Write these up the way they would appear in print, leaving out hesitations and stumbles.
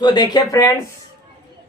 तो देखिए फ्रेंड्स,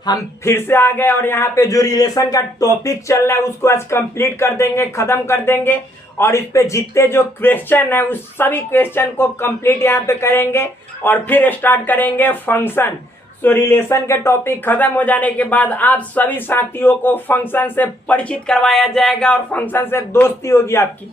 हम फिर से आ गए और यहाँ पे जो रिलेशन का टॉपिक चल रहा है उसको आज कंप्लीट कर देंगे, खत्म कर देंगे। और इस पे जितने जो क्वेश्चन है उस सभी क्वेश्चन को कंप्लीट यहाँ पे करेंगे और फिर स्टार्ट करेंगे फंक्शन। सो रिलेशन के टॉपिक खत्म हो जाने के बाद आप सभी साथियों को फंक्शन से परिचित करवाया जाएगा और फंक्शन से दोस्ती होगी आपकी।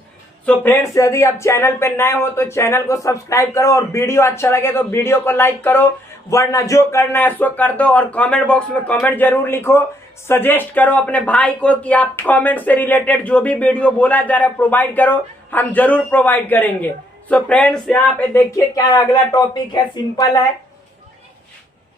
सो फ्रेंड्स, यदि आप चैनल पे नए हो तो चैनल को सब्सक्राइब करो और वीडियो अच्छा लगे तो वीडियो को लाइक करो, वरना जो करना है सो कर दो। और कमेंट बॉक्स में कमेंट जरूर लिखो, सजेस्ट करो अपने भाई को कि आप कमेंट से रिलेटेड जो भी वीडियो बोला जा रहा है प्रोवाइड करो, हम जरूर प्रोवाइड करेंगे। सो फ्रेंड्स, यहाँ पे देखिए क्या है, अगला टॉपिक है, सिंपल है।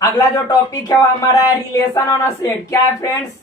अगला जो टॉपिक है वो हमारा है रिलेशन ऑन अ सेट। क्या है friends?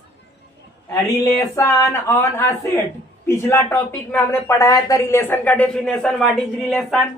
Relation on a set. पिछला टॉपिक में हमने पढ़ाया था रिलेशन का डेफिनेशन, व्हाट इज रिलेशन,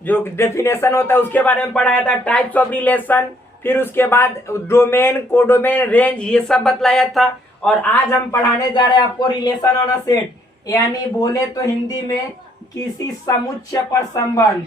जो डेफिनेशन होता है उसके बारे में पढ़ाया था, टाइप्स ऑफ रिलेशन, फिर उसके बाद डोमेन, कोडोमेन, रेंज, ये सब बतलाया था। और आज हम पढ़ाने जा रहे हैं आपको रिलेशन ऑन अ सेट, यानी बोले तो हिंदी में किसी समुच्चय पर संबंध।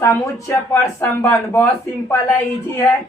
समुच्चय पर संबंध बहुत सिंपल है, इजी है।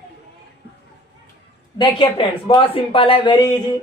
देखिए फ्रेंड्स, बहुत सिंपल है, वेरी इजी।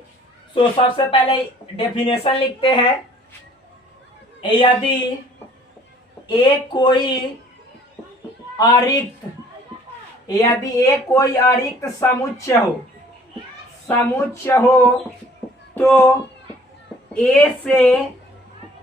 सो सबसे पहले डेफिनेशन लिखते हैं। यदि एक कोई अरिक्त समुच्चय हो तो ए से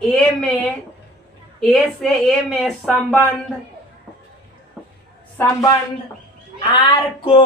ए में संबंध आर को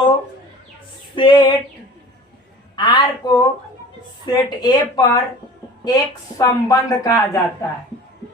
सेट ए पर एक संबंध कहा जाता है।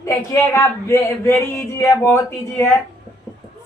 देखिएगा, वेरी इजी है, बहुत इजी है,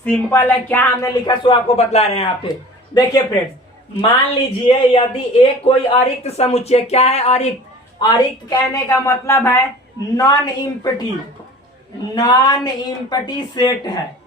सिंपल है। क्या हमने लिखा सो आपको बतला रहे हैं यहाँ पे। देखिए फ्रेंड्स, मान लीजिए यदि एक कोई अरिक्त समुच्चय, क्या है अरिक्त? अरिक्त कहने का मतलब है नॉन इम्पटी सेट है।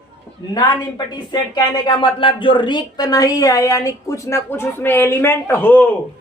नॉन इम्पटी सेट कहने का मतलब जो रिक्त नहीं है, यानी कुछ ना कुछ उसमें एलिमेंट हो।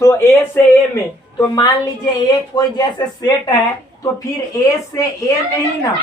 तो ए से ए में, तो मान लीजिए एक कोई जैसे सेट है तो फिर ए से ए में ही ना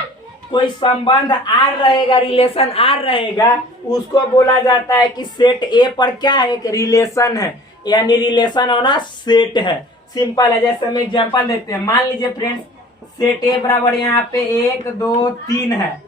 कोई संबंध आर रहेगा, रिलेशन आर रहेगा, उसको बोला जाता है कि सेट ए पर क्या है, एक रिलेशन है, यानी रिलेशन होना सेट है। सिंपल है। जैसे हम एग्जांपल देते हैं, मान लीजिए फ्रेंड्स, सेट ए बराबर यहाँ पे 1 2 3 है,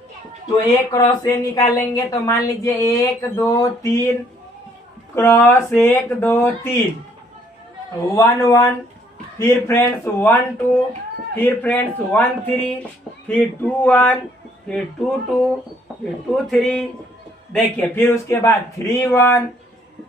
तो ए क्रॉस ए निकालेंगे तो मान लीजिए 1 2 3 क्रॉस 1 2 3 1 1, फिर फ्रेंड्स 1 2, फिर फ्रेंड्स 1 3, फिर 2 1, फिर 2 2, फिर 2 3। देखिए, फिर उसके बाद 3 1,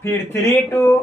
फिर 3 2,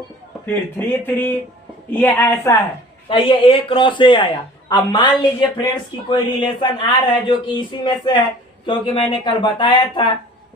फिर 3 3। ये ऐसा है, तो ये ए क्रॉस ए आया। अब मान लीजिए फ्रेंड्स की कोई रिलेशन आर है जो कि इसी में से है, क्योंकि मैंने कल बताया था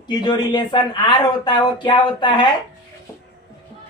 कि जो रिलेशन आर होता है वो क्या होता है,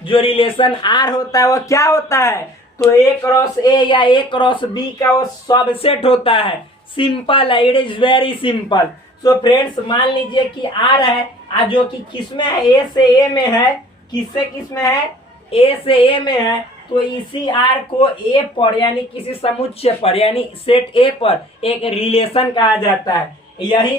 जो रिलेशन आर होता है वो क्या होता है, तो ए क्रॉस ए या ए क्रॉस बी का वो सबसेट होता है। सिंपल है, it is very simple. So friends, मान लीजिए कि आर है जो कि किसमें है, ए से ए में है, किससे किसमें है, ए से ए में है, तो इसी आर को ए पर यानी किसी समुच्चय पर यानी सेट ए पर एक रिलेशन कहा जाता है। यही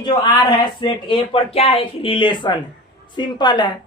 जो आर है सेट ए पर क्या है, एक रिलेशन। सिंपल है।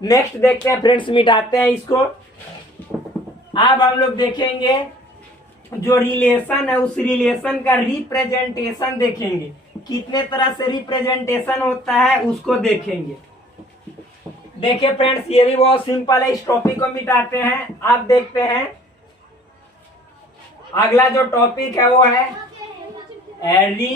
नेक्स्ट देखते हैं फ्रेंड्स, मिटाते हैं इसको। अब हम लोग देखेंगे जो रिलेशन है उस रिलेशन का रिप्रेजेंटेशन देखेंगे, कितने तरह से रिप्रेजेंटेशन होता है उसको देखेंगे। देखिए फ्रेंड्स, ये भी बहुत सिंपल है, इस टॉपिक को मिटाते हैं। अब देखते हैं अगला जो टॉपिक है वो है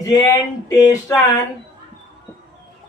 रिप्रेजेंटेशन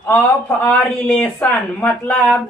ऑफ अ रिलेशन, मतलब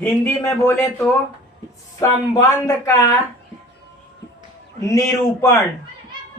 हिंदी में बोले तो संबंध का निरूपण।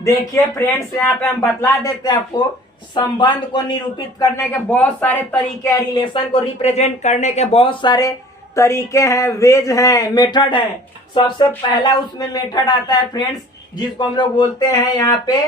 देखिए फ्रेंड्स, यहाँ पे हम बतला देते हैं आपको, संबंध को निरूपित करने के बहुत सारे तरीके हैं, रिलेशन को रिप्रेजेंट करने के बहुत सारे तरीके हैं, वेज हैं, मेथड हैं। सबसे पहला उसमें मेथड आता है फ्रेंड्स, जिसको हम लोग बोलते हैं यहाँ पे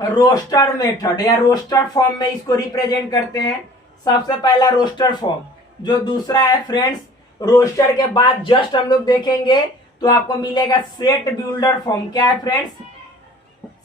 रोस्टर मेथड, या रोस्टर फॉर्म में इसको रिप्रेजेंट करते हैं। सबसे पहला रोस्टर फॉर्म। जो दूसरा है फ्रेंड्स, रोस्टर के बाद जस्ट हम लोग देखेंगे तो आपको मिलेगा सेट बिल्डर फॉर्म। क्या है फ्रेंड्स?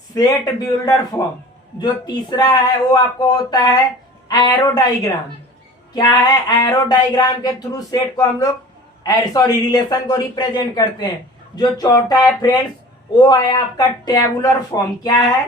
Set builder form. जो तीसरा है वो आपको होता है एरो डायग्राम। क्या है, एरो डायग्राम के थ्रू सेट को हम लोग रिलेशन को रिप्रेजेंट करते हैं। जो चौथा है फ्रेंड्स वो है आपका टेबुलर फॉर्म। क्या है,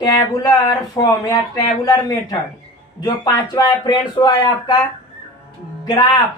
टेबुलर फॉर्म या टेबुलर मेथड। जो पांचवा है फ्रेंड्स वो है आपका ग्राफ।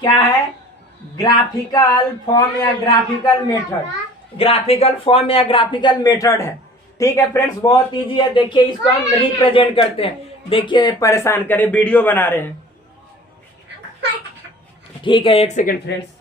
क्या है, ग्राफिकल फॉर्म या ग्राफिकल मेथड। ग्राफिकल फॉर्म या ग्राफिकल मेथड है। ठीक है फ्रेंड्स, बहुत इजी है। देखिए इसको हम रिप्रेजेंट करते हैं। देखिए परेशान करे, वीडियो बना रहे हैं। ठीक है, एक सेकेंड फ्रेंड्स।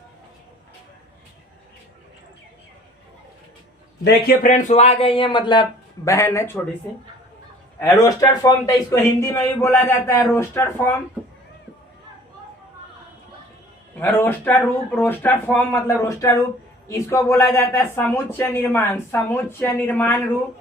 देखिए फ्रेंड्स वो आ गई है, मतलब बहन है छोटी सी। रोस्टर फॉर्म था, इसको हिंदी में भी बोला जाता है रोस्टर फॉर्म, रोस्टर रूप। रोस्टर फॉर्म मतलब रोस्टर रूप। इसको बोला जाता है समुच्चय निर्माण, समुच्चय निर्माण रूप।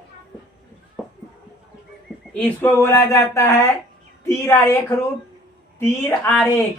इसको बोला जाता है तीर आरेख रूप, तीर आरेख।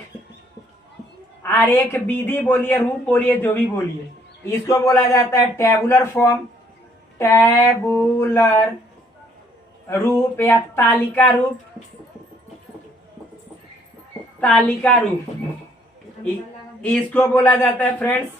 आरेख विधि बोलिए, रूप बोलिए, जो भी बोलिए। इसको बोला जाता है टेबुलर फॉर्म, टेबुलर रूप या तालिका रूप, तालिका रूप। इसको बोला जाता है फ्रेंड्स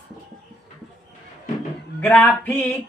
ग्राफिक,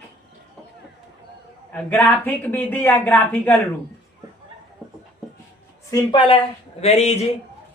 ग्राफिक विधि या ग्राफिकल रूप। सिंपल है, वेरी इजी।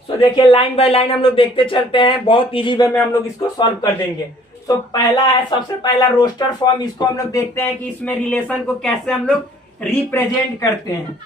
सो देखिए लाइन बाय लाइन हम लोग देखते चलते हैं, बहुत इजी वे में हम लोग इसको सॉल्व कर देंगे। सो पहला है, सबसे पहला रोस्टर फॉर्म। इसको हम लोग देखते हैं कि इसमें रिलेशन को कैसे हम लोग रिप्रेजेंट करते हैं।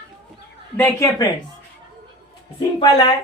देखिए फ्रेंड्स सिंपल है।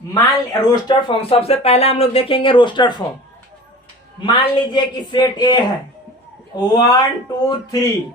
मान रोस्टर फॉर्म, सबसे पहला हम लोग देखेंगे रोस्टर फॉर्म। मान लीजिए कि सेट ए है 1 2 3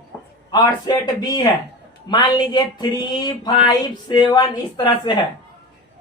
और सेट बी है मान लीजिए 3 5 7 इस तरह से है।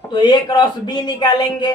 तो ए क्रॉस बी निकालेंगे।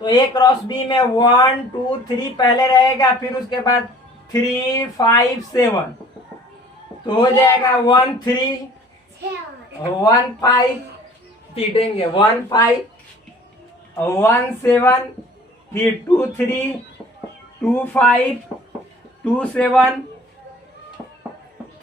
तो ए क्रॉस बी में 1 2 3 पहले रहेगा, फिर उसके बाद 3 5 7। तो हो जाएगा 1 3 1 5, पीटेंगे 1 5 1 7, फिर 2 3 2 5 2 7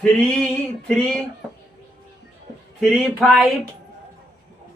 3 3 3 5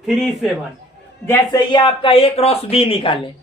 3 7। जैसे ये आपका ए क्रॉस बी निकाले।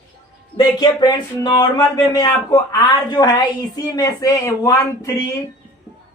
देखिए फ्रेंड्स नॉर्मल वे में आपको आर जो है इसी में से 1 3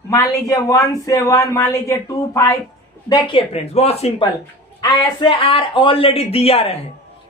मान लीजिए 1 7 मान लीजिए 2 5। देखिए फ्रेंड्स बहुत सिंपल, ऐसे आर ऑलरेडी दिया रहे,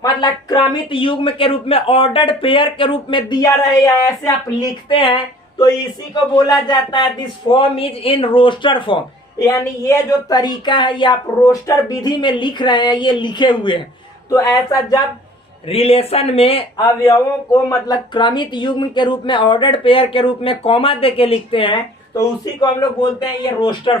मतलब क्रमित युग्म के रूप में, ऑर्डर्ड पेयर के रूप में दिया रहे, या ऐसे आप लिखते हैं तो इसी को बोला जाता है this form is in roster form. यानी ये जो तरीका है ये आप रोस्टर विधि में लिख रहे हैं, ये लिखे हुए हैं। तो ऐसा जब रिलेशन में अवयवों को मतलब क्रमित युग्म के रूप में, ऑर्डर्ड पेयर के रूप में कॉमा दे के लिखते हैं तो उसी को हम लोग बोलते हैं ये रोस्टर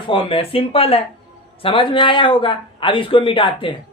फॉर्म है। सिंपल है, समझ में आया होगा। अब इसको मिटाते हैं,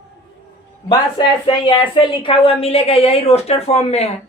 बस ऐसे ही ऐसे लिखा हुआ मिलेगा, यही रोस्टर फॉर्म में है।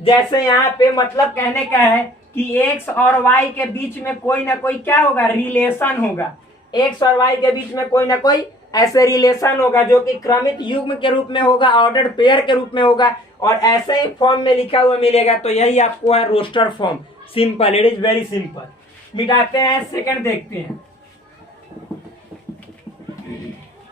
जैसे यहाँ पे मतलब कहने का है कि x और y के बीच में कोई ना कोई क्या होगा, रिलेशन होगा। x और y के बीच में कोई ना कोई ऐसे रिलेशन होगा जो कि क्रमित युग्म के रूप में होगा, ऑर्डर्ड पेयर के रूप में होगा, और ऐसे ही फॉर्म में लिखा हुआ मिलेगा। तो यही आपको है roster form. Simple, it is very simple. मिटाते हैं, सेकंड देखते हैं।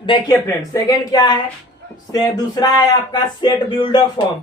देखिए फ्रेंड सेकंड क्या है, से दूसरा है आपका सेट बिल्डर फॉर्म।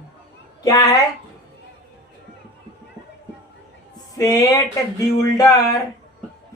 क्या है, सेट बिल्डर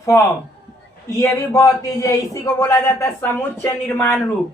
फॉर्म। ये भी बहुत ईजी है, इसी को बोला जाता है समुच्चय निर्माण रूप,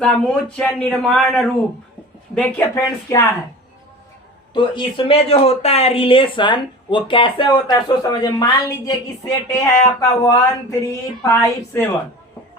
समुच्चय निर्माण रूप। देखिए फ्रेंड्स क्या है, तो इसमें जो होता है रिलेशन वो कैसे होता है सो समझिए। मान लीजिए कि सेट ए है आपका 1 3 5 7,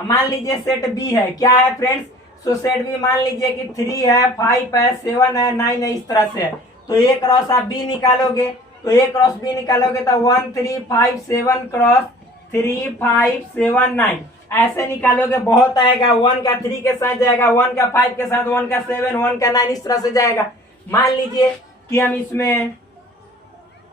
मान लीजिए सेट बी है, क्या है फ्रेंड्स, सो सेट बी मान लीजिए कि 3 है 5 है 7 है 9 है, इस तरह से है। तो ए क्रॉस आप बी निकालोगे, तो ए क्रॉस बी निकालोगे तो 1 3 5 7 क्रॉस 3 5 7 9 ऐसे निकालोगे, बहुत आएगा। 1 का 3 के साथ जाएगा, 1 का 5 के साथ, 1 का 7, 1 का 9, इस तरह से जाएगा। मान लीजिए कि हम इसमें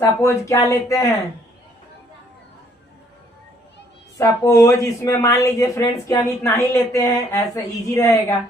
सपोज क्या लेते हैं, सपोज इसमें मान लीजिए फ्रेंड्स कि हम इतना ही लेते हैं, ऐसे इजी रहेगा।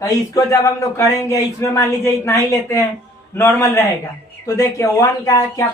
तो इसको जब हम लोग करेंगे इसमें मान लीजिए इतना ही लेते हैं, नॉर्मल रहेगा। तो देखिए 1 का क्या,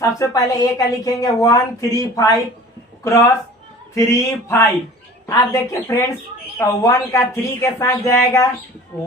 सबसे पहले ए का लिखेंगे 1 3 5 क्रॉस 3 5। आप देखिए फ्रेंड्स, तो 1 का 3 के साथ जाएगा,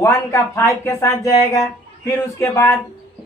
1 का 5 के साथ जाएगा, फिर उसके बाद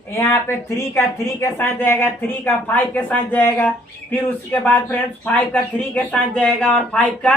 यहाँ पे 3 का 3 के साथ जाएगा, 3 का 5 के साथ जाएगा, फिर उसके बाद फ्रेंड्स 5 का 3 के साथ जाएगा और 5 का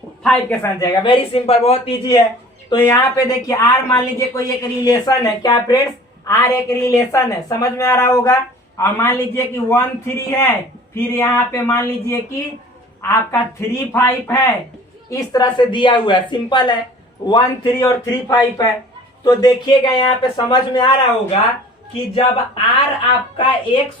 5 के साथ जाएगा। वेरी सिंपल, बहुत इजी है। तो यहाँ पे देखिए आर मान लीजिए कोई एक रिलेशन है, क्या फ्रेंड्स, आर एक रिलेशन है, समझ में आ रहा होगा। और मान लीजिए कि 1 3 है, फिर यहाँ पे मान लीजिए कि आपका 3 5 है, इस तरह से दिया हुआ है, सिंपल है, 1 3 और 3 5 है। तो देखिएगा यहाँ पे समझ में आ रहा होगा कि जब आर आपका x,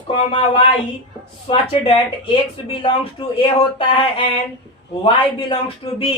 y such that x belongs to a होता है and y belongs to b,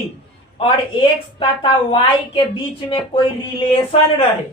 और x तथा y के बीच में कोई रिलेशन रहे,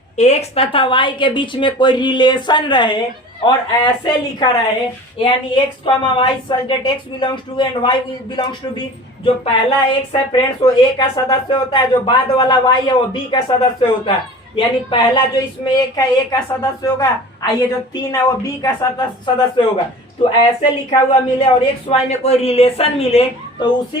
x तथा y के बीच में कोई रिलेशन रहे और ऐसे लिखा रहे, यानी x, y such that x belongs to and y belongs to b। जो पहला x है फ्रेंड्स वो a का सदस्य होता है, जो बाद वाला y है वो b का सदस्य होता है। यानी पहला जो इसमें एक है a का सदस्य होगा, और ये जो 3 है वो b का सदस्य होगा। तो ऐसे लिखा हुआ मिले और x y में कोई रिलेशन मिले तो उसी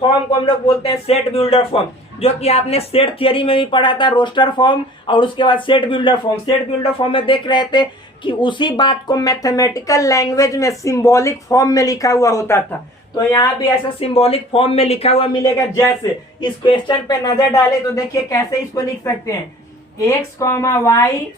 फॉर्म को हम लोग बोलते हैं सेट बिल्डर फॉर्म, जो कि आपने सेट थियरी में भी पढ़ा था, रोस्टर फॉर्म और उसके बाद set builder form. Set builder form में देख रहे थे कि उसी बात को मैथमेटिकल लैंग्वेज में सिंबॉलिक फॉर्म में लिखा हुआ होता था। तो यहाँ भी ऐसा सिंबॉलिक फॉर्म में लिखा हुआ मिलेगा। जैसे इस क्वेश्चन पे नजर डाले तो देखिए कैसे इसको लिख सकते हैं, x, y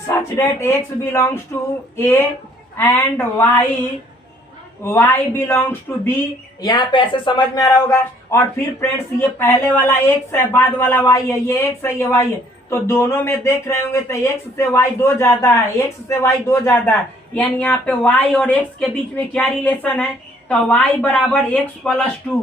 such that x belongs to a and y belongs to b। यहाँ पे ऐसे समझ में आ रहा होगा। और फिर फ्रेंड्स ये पहले वाला x है, बाद वाला y है, ये x है, ये y है, तो दोनों में देख रहे होंगे तो x से y 2 ज्यादा है, x से y 2 ज्यादा है, यानी यहाँ पे y और x के बीच में क्या रिलेशन है, तो y बराबर x प्लस 2।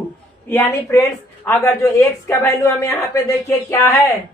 यानी फ्रेंड्स अगर जो x का वैल्यू हमें यहाँ पे देखिए क्या है,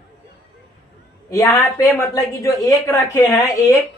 यहाँ पे मतलब कि जो एक रखे हैं, एक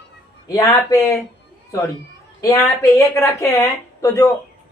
यहाँ पे सॉरी यहाँ पे एक रखे हैं, तो जो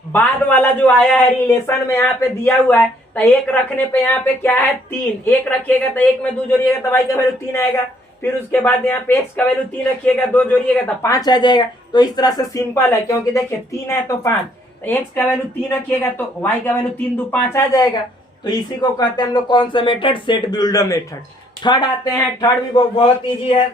बाद वाला जो आया है रिलेशन में यहाँ पे दिया हुआ है, तो एक रखने पे यहाँ पे क्या है 3, एक रखिएगा तो एक में 2 जोड़िएगा तो y का वैल्यू 3 आएगा। फिर उसके बाद यहाँ पे x का वैल्यू 3 रखिएगा, 2 जोड़िएगा तो 5 आ जाएगा। तो इस तरह से सिंपल है, क्योंकि देखिए 3 है तो 5, तो x का वैल्यू 3 रखिएगा तो y का वैल्यू 3 2 5 आ जाएगा। तो इसी को कहते हैं हम लोग कौन सा method, set builder method. Third आते हैं, थर्ड भी बहुत इजी है,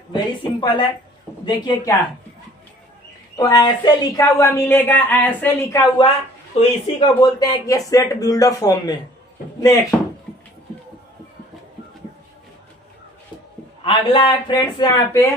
वेरी सिंपल है। देखिए क्या है, तो ऐसे लिखा हुआ मिलेगा, ऐसे लिखा हुआ, तो इसी को बोलते हैं कि ये सेट बिल्डर फॉर्म में है। नेक्स्ट अगला है फ्रेंड्स यहाँ पे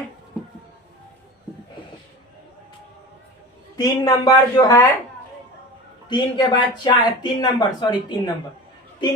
3 नंबर जो है, 3 के बाद 3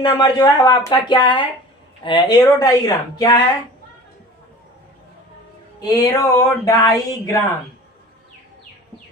नंबर जो है वो आपका क्या है, एरो डायग्राम। क्या है,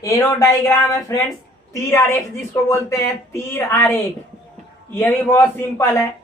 एरो डायग्राम है फ्रेंड्स, तीर आरेख जिसको बोलते हैं, तीर आरेख। ये भी बहुत सिंपल है।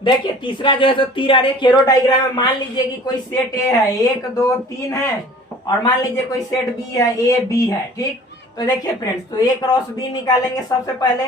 देखिए तीसरा जो है तो तीर आरेख एरो डायग्राम है। मान लीजिए कि कोई सेट ए है, 1 2 3 है, और मान लीजिए कोई सेट बी है, ए बी है, ठीक। तो देखिए फ्रेंड्स, तो ए क्रॉस बी निकालेंगे सबसे पहले,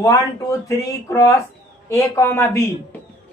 1 2 3 क्रॉस ए कॉमा बी,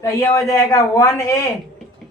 तो ये हो जाएगा 1a,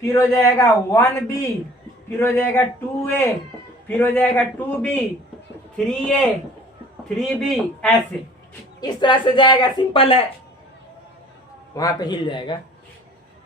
फिर हो जाएगा 1b, फिर हो जाएगा 2a, फिर हो जाएगा 2b, 3a, 3b, ऐसे इस तरह से जाएगा। सिंपल है, वहां पे हिल जाएगा,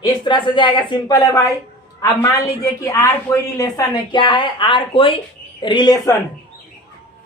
इस तरह से जाएगा, सिंपल है भाई। अब मान लीजिए कि आर कोई रिलेशन है, क्या है, आर कोई रिलेशन है।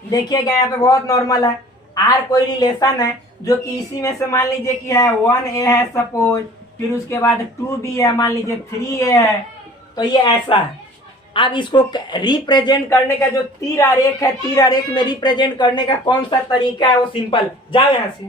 देखिएगा यहाँ पे बहुत नॉर्मल है, आर कोई रिलेशन है जो कि इसी में से मान लीजिए कि है 1a है सपोज, फिर उसके बाद 2b है, मान लीजिए 3a है, तो ये ऐसा है। अब इसको रिप्रेजेंट करने का जो तीर आरेख है, तीर आरेख में रिप्रेजेंट करने का कौन सा तरीका है, वो सिंपल। जाओ यहाँ से,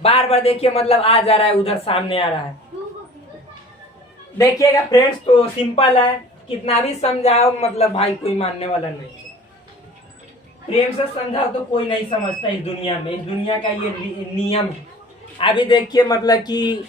बार बार देखिए मतलब आ जा रहा है, उधर सामने आ रहा है। देखिएगा फ्रेंड्स, तो सिंपल है, कितना भी समझाओ मतलब भाई कोई मानने वाला नहीं। प्रेम से समझाओ तो कोई नहीं समझता इस दुनिया में, इस दुनिया का ये नियम है। अभी देखिए मतलब कि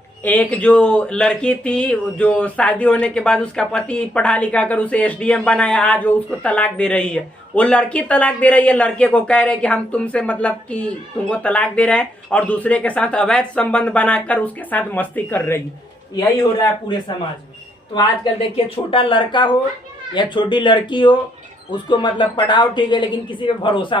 एक जो लड़की थी, जो शादी होने के बाद उसका पति पढ़ा लिखा कर उसे एसडीएम बनाया, आज वो उसको तलाक दे रही है। वो लड़की तलाक दे रही है, लड़के को कह रहे कि हम तुमसे मतलब कि तुमको तलाक दे रहे हैं, और दूसरे के साथ अवैध संबंध बनाकर उसके साथ मस्ती कर रही है। यही हो रहा है पूरे समाज में। तो आजकल देखिए, छोटा लड़का हो या छोटी लड़की हो, उसको मतलब पढ़ाओ ठीक है, लेकिन किसी पे भरोसा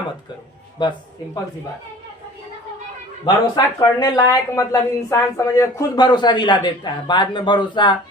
मत करो। बस सिंपल सी बात। भरोसा करने लायक मतलब इंसान समझिए खुद भरोसा दिला देता है, बाद में भरोसा,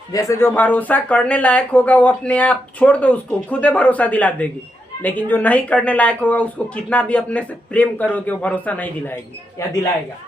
जैसे जो भरोसा करने लायक होगा वो अपने आप छोड़ दो उसको, खुद ही भरोसा दिला देगी। लेकिन जो नहीं करने लायक होगा उसको कितना भी अपने से प्रेम करोगे वो भरोसा नहीं दिलाएगी या दिलाएगा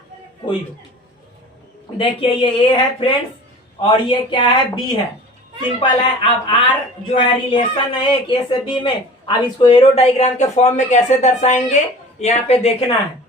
कोई भी। देखिए ये ए है फ्रेंड्स और ये क्या है बी है, सिंपल है। अब आर जो है रिलेशन है एक ए से बी में, अब इसको एरो डायग्राम के फॉर्म में कैसे दर्शाएंगे यहाँ पे देखना है।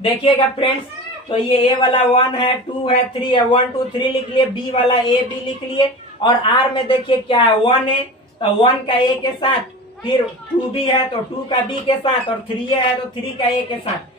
देखिएगा फ्रेंड्स, तो ये ए वाला 1 है 2 है 3 है, 1 2 3 लिख लिए, बी वाला ए बी लिख लिए, और आर में देखिए क्या है 1 है तो 1 का ए के साथ, फिर 2 भी है तो 2 का बी के साथ, और 3 है तो 3 का ए के साथ।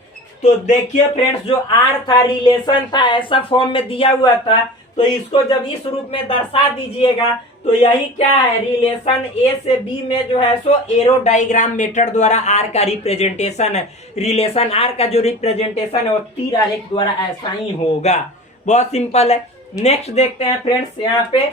तो देखिए फ्रेंड्स जो आर था रिलेशन था ऐसा फॉर्म में दिया हुआ था, तो इसको जब इस रूप में दर्शा दीजिएगा तो यही क्या है रिलेशन ए से बी में जो है सो एरो डायग्राम मेथड द्वारा आर का रिप्रेजेंटेशन है। रिलेशन आर का जो रिप्रेजेंटेशन है वो तीर आलेख द्वारा ऐसा ही होगा, बहुत सिंपल है। नेक्स्ट देखते हैं फ्रेंड्स यहाँ पे,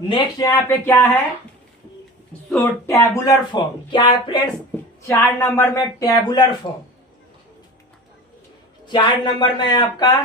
नेक्स्ट यहाँ पे क्या है सो टेबुलर फॉर्म। क्या है फ्रेंड्स 4 नंबर में टेबुलर फॉर्म, 4 नंबर में आपका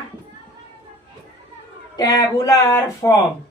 टेबुलर फॉर्म।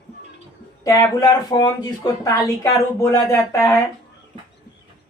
टेबुलर फॉर्म जिसको तालिका रूप बोला जाता है,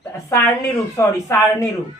सारणी रूप, सॉरी सारणी रूप,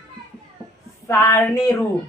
सारणी रूप।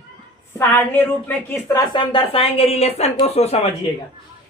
सारणी रूप में किस तरह से हम दर्शाएंगे रिलेशन को सो समझिएगा।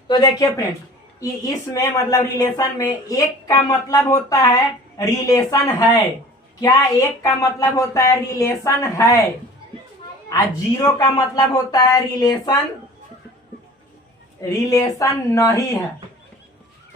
तो देखिए फ्रेंड्स इसमें मतलब रिलेशन में एक का मतलब होता है रिलेशन है, क्या एक का मतलब होता है रिलेशन है, और 0 का मतलब होता है रिलेशन, रिलेशन नहीं है।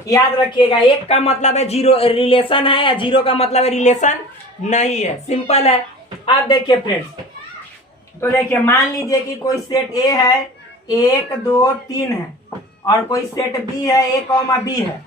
याद रखिएगा एक का मतलब है 0 रिलेशन है या 0 का मतलब है रिलेशन नहीं है, सिंपल है। अब देखिए फ्रेंड्स, तो देखिए मान लीजिए कि कोई सेट ए है 1 2 3 है, और कोई सेट बी है ए कॉमा बी है,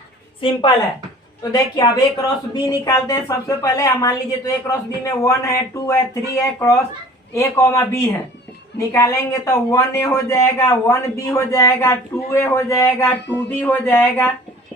सिंपल है। तो देखिए अब ए क्रॉस बी निकालते हैं सबसे पहले। मान लीजिए तो ए क्रॉस बी में 1 है 2 है 3 है, क्रॉस ए कॉमा बी है, निकालेंगे तो 1 ए हो जाएगा, 1 बी हो जाएगा, 2 ए हो जाएगा, 2 बी हो जाएगा,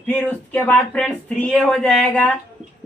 फिर उसके बाद फ्रेंड्स 3 ए हो जाएगा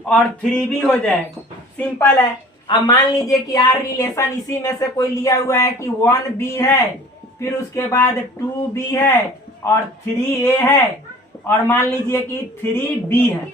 और 3 बी हो जाएगा, सिंपल है। अब मान लीजिए कि आर रिलेशन इसी में से कोई लिया हुआ है कि 1 बी है, फिर उसके बाद 2 बी है और 3 ए है, और मान लीजिए कि 3 बी है।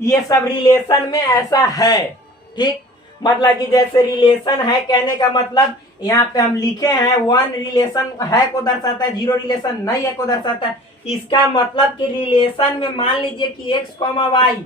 ये सब रिलेशन में ऐसा है, ठीक। मतलब कि जैसे रिलेशन है कहने का मतलब यहाँ पे हम लिखे हैं 1 रिलेशन है को दर्शाता है, 0 रिलेशन नहीं है को दर्शाता है। इसका मतलब कि रिलेशन में मान लीजिए कि x, y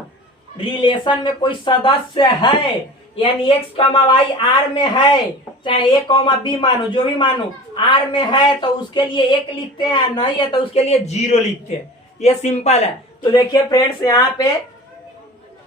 रिलेशन में कोई सदस्य है, यानी x, y आर में है, चाहे a, b मानो जो भी मानो, आर में है तो उसके लिए 1 लिखते हैं, नहीं है तो उसके लिए 0 लिखते हैं, ये सिंपल है। तो देखिए फ्रेंड्स यहाँ पे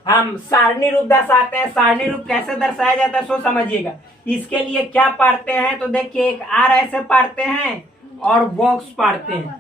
हम सारणी रूप दर्शाते हैं। सारणी रूप कैसे दर्शाया जाता है सो समझिएगा। इसके लिए क्या पढ़ते हैं तो देखिए एक आर ऐसे पढ़ते हैं और बॉक्स पढ़ते हैं,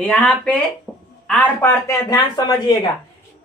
यहाँ पे आर पढ़ते हैं, ध्यान समझिएगा।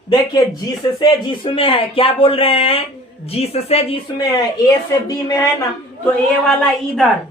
देखिए जिससे जिसमें है, क्या बोल रहे हैं जिससे जिसमें है, ए से बी में है ना, तो ए वाला इधर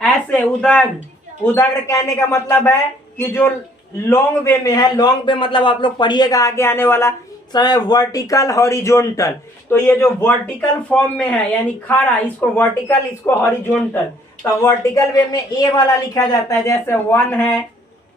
ऐसे उधर, उधर कहने का मतलब है कि जो लॉन्ग वे में है, लॉन्ग वे मतलब आप लोग पढ़िएगा आगे आने वाला समय वर्टिकल हॉरिजॉन्टल। तो ये जो वर्टिकल फॉर्म में है यानी खड़ा, इसको वर्टिकल इसको हॉरिजॉन्टल, तो वर्टिकल वे में ए वाला लिखा जाता है, जैसे 1 है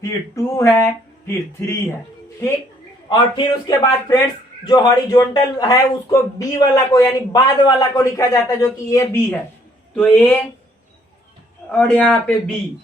फिर 2 है फिर 3 है, ठीक। और फिर उसके बाद फ्रेंड्स जो हॉरिजॉन्टल है उसको बी वाला को यानी बाद वाला को लिखा जाता है, जो कि ए बी है, तो ए और यहाँ पे बी।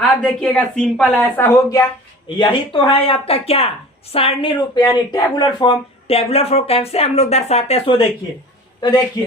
आप देखिएगा सिंपल ऐसा हो गया। यही तो है आपका क्या सारणी रूप यानी टेबुलर फॉर्म। टेबुलर फॉर्म कैसे हम लोग दर्शाते हैं सो देखिए। तो देखिए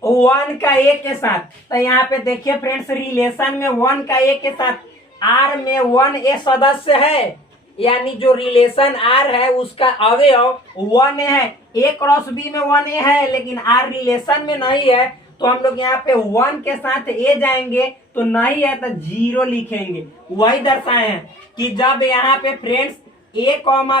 1 का ए के साथ, तो यहाँ पे देखिए फ्रेंड्स रिलेशन में 1 का ए के साथ आर में 1 ए सदस्य है, यानी जो रिलेशन आर है उसका अवयव 1 है। ए क्रॉस बी में 1 ए है लेकिन आर रिलेशन में नहीं है, तो हम लोग यहाँ पे 1 के साथ ए जाएंगे तो नहीं है तो 0 लिखेंगे। वही दर्शाए हैं कि जब यहाँ पे friends A comma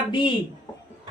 B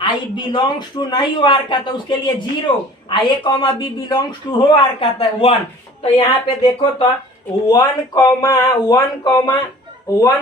I belongs to नहीं हो आर का तो उसके लिए 0, A comma B belongs to हो आर का तो 1। तो यहाँ पे देखो तो 1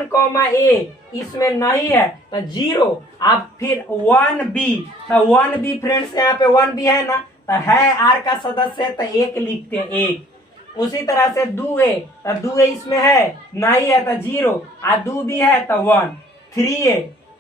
कॉमा ए इसमें नहीं है तो 0। अब फिर 1 बी, तो 1 बी फ्रेंड्स यहाँ पे 1 बी है ना, तो है आर का सदस्य तो एक लिखते हैं एक। उसी तरह से दू ए, तो दू ए इसमें है नहीं है तो 0, और दू बी है तो 1। 3a,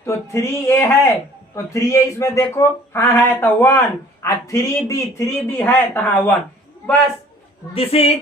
तो 3a है तो 3a इसमें देखो हाँ है तो 1, और 3b है तो हाँ 1। बस this is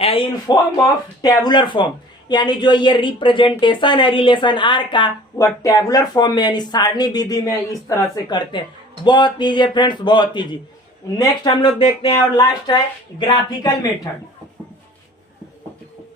in form of tabular form, यानी जो ये रिप्रेजेंटेशन है रिलेशन आर का वह टेबुलर फॉर्म में यानी सारणी विधि में इस तरह से करते हैं। बहुत ईजी है फ्रेंड्स, बहुत ईजी। नेक्स्ट हम लोग देखते हैं और लास्ट है ग्राफिकल मेथड।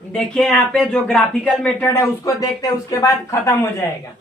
देखिए यहाँ पे जो ग्राफिकल मेथड है उसको देखते हैं, उसके बाद खत्म हो जाएगा।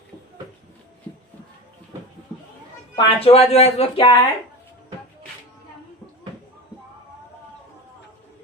पांचवा जो है वो क्या है,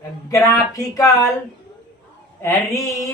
ग्राफिकल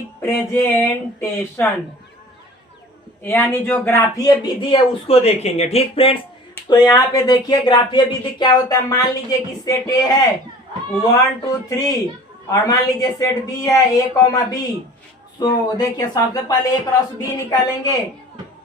रिप्रेजेंटेशन, यानी जो ग्राफीय विधि है उसको देखेंगे। ठीक फ्रेंड्स, तो यहाँ पे देखिए ग्राफीय विधि क्या होता है। मान लीजिए कि सेट ए है 1 2 3 और मान लीजिए सेट बी है a, b। सो देखिए सबसे पहले a क्रॉस b निकालेंगे,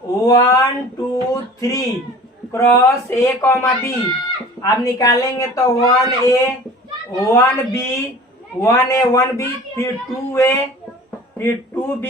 1 2 3 क्रॉस a, b। अब निकालेंगे तो 1a 1b 1a 1b, फिर 2a फिर 2b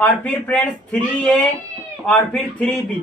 और फिर फ्रेंड्स 3a और फिर 3b।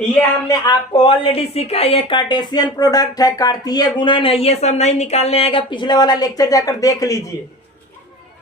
ये हमने आपको ऑलरेडी सीखा, ये कार्टेशियन प्रोडक्ट है, कार्तीय गुणन है, ये सब नहीं निकालने आएगा। पिछले वाला लेक्चर जाकर देख लीजिए।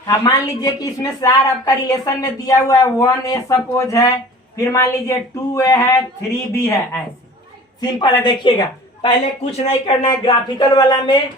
हाँ मान लीजिए कि इसमें सार आपका रिलेशन में दिया हुआ है 1a सपोज है, फिर मान लीजिए 2a है 3b है, ऐसे सिंपल है। देखिएगा पहले कुछ नहीं करना है, ग्राफिकल वाला में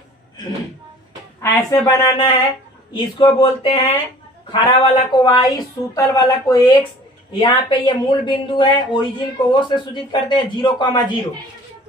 ऐसे बनाना है। इसको बोलते हैं खड़ा वाला को y, सूतल वाला को x। यहाँ पे ये मूल बिंदु है, ओरिजिन को ओ से सूचित करते हैं 0,0।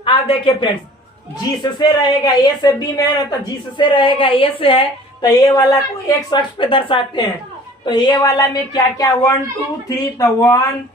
आप देखिए फ्रेंड्स, जिससे रहेगा a से b में है ना, तो जिससे रहेगा a से है तो a वाला को x अक्ष पे दर्शाते हैं। तो a वाला में क्या क्या 1 2 3, तो 1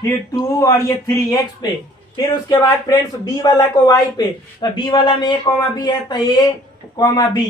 फिर 2 और ये 3 x पे। फिर उसके बाद फ्रेंड्स b वाला को y पे, तो b वाला में a, b है तो a, b।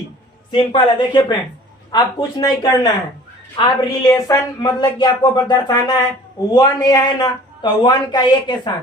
सिंपल है। देखिए फ्रेंड्स, अब कुछ नहीं करना है, अब रिलेशन मतलब कि आपको दर्शाना है 1a है ना, तो 1 का a के साथ,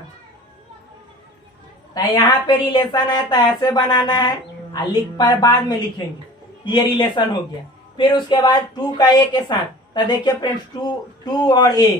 तो यहाँ पे रिलेशन है तो ऐसे बनाना है, लिख पर बाद में लिखेंगे, ये रिलेशन हो गया। फिर उसके बाद 2 का a के साथ, तो देखिए फ्रेंड्स 2 और a,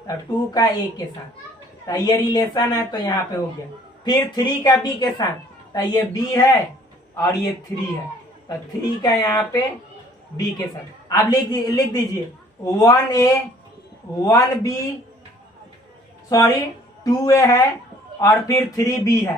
तो 2 का a के साथ, तो ये रिलेशन है तो यहाँ पे हो गया। फिर 3 का b के साथ, तो ये b है और ये 3 है, तो 3 का यहाँ पे b के साथ। आप लिख दीजिए 1a 1b, सॉरी 2a है और फिर 3b है।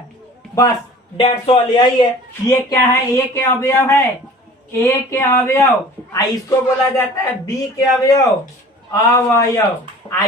बस डेट्स ऑल, यही है। ये क्या है, a के अवयव है, a के अवयव, इसको बोला जाता है b के अवयव।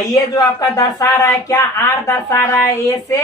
ये जो आपका दर्शा रहा है क्या, r दर्शा रहा है a से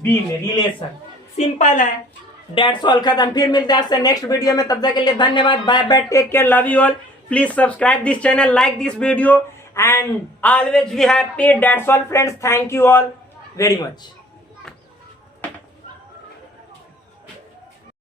b में रिलेशन। सिंपल है, डेट्स ऑल, खत्म। फिर मिलते हैं आपसे नेक्स्ट वीडियो में, तब तक के लिए धन्यवाद, bye bye, take care, love you all. Please subscribe this channel, like this video and always be happy. That's all friends, thank you all very much.